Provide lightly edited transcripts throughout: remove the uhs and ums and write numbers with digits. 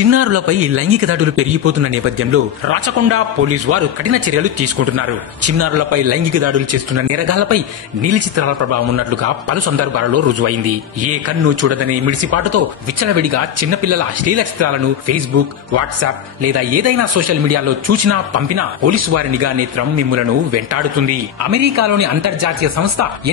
చిన్నారులపై లైంగిక దాడులు పెరిగిపోతున్న నేపథ్యంలో రాచకొండ పోలీసు వారు కఠిన చర్యలు తీసుకుంటున్నారు. చిన్నారులపై లైంగిక దాడులు చేస్తున్న నేరగాళ్లపై నీలి చిత్రాల ప్రభావం ఉన్నట్లుగా పలు సందర్భాలలో రుజువైంది. ఏ కన్ను చూడదనే మిడిసిపాటుతో విచ్చలవిడిగా చిన్నపిల్లల అశ్లీల చిత్రాలను ఫేస్బుక్, వాట్సాప్ లేదా ఏదైనా సోషల్ మీడియాలో చూసినా పంపినా పోలీసు వారి నిఘా నేత్రం మిమ్ములను వెంటాడుతుంది. అమెరికాలోని అంతర్జాతీయ సంస్థ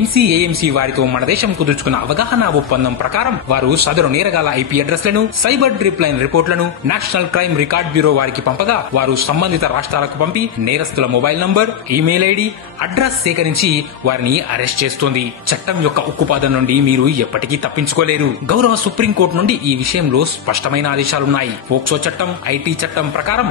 NCAMC వారితో మన దేశం కుదుర్చుకున్న అవగాహన ఒప్పందం ప్రకారం వారు సదరు నేరగాళ్ల IP అడ్రస్లను, సైబర్ డ్రిప్ లైన్ రిపోర్ట్లను నేషనల్ క్రైమ్ రికార్డ్ బ్యూరో వారికి పంపగా వారు సంబంధిత రాష్ట్రాలకు పంపి నేరస్తుల mobile number, email ID, address సేకరించి వారిని అరెస్ట్ చేస్తోంది. చట్టం యొక్క ఉక్కుపాదం నుండి మీరు ఎప్పటికీ తప్పించుకోలేరు. గౌరవ సుప్రీంకోర్టు నుండి ఈ విషయంలో స్పష్టమైన ఆదేశాలున్నాయి. పోక్సో చట్టం, IT చట్టం ప్రకారం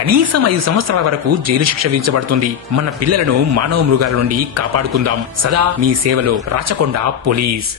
కనీసం 5 సంవత్సరాల వరకు జైలు శిక్ష విధించబడుతుంది. మన పిల్లలను మానవ మృగాల నుండి కాపాడుకుందాం. సదా మీ సేవలో రాచకొండ పోలీస్.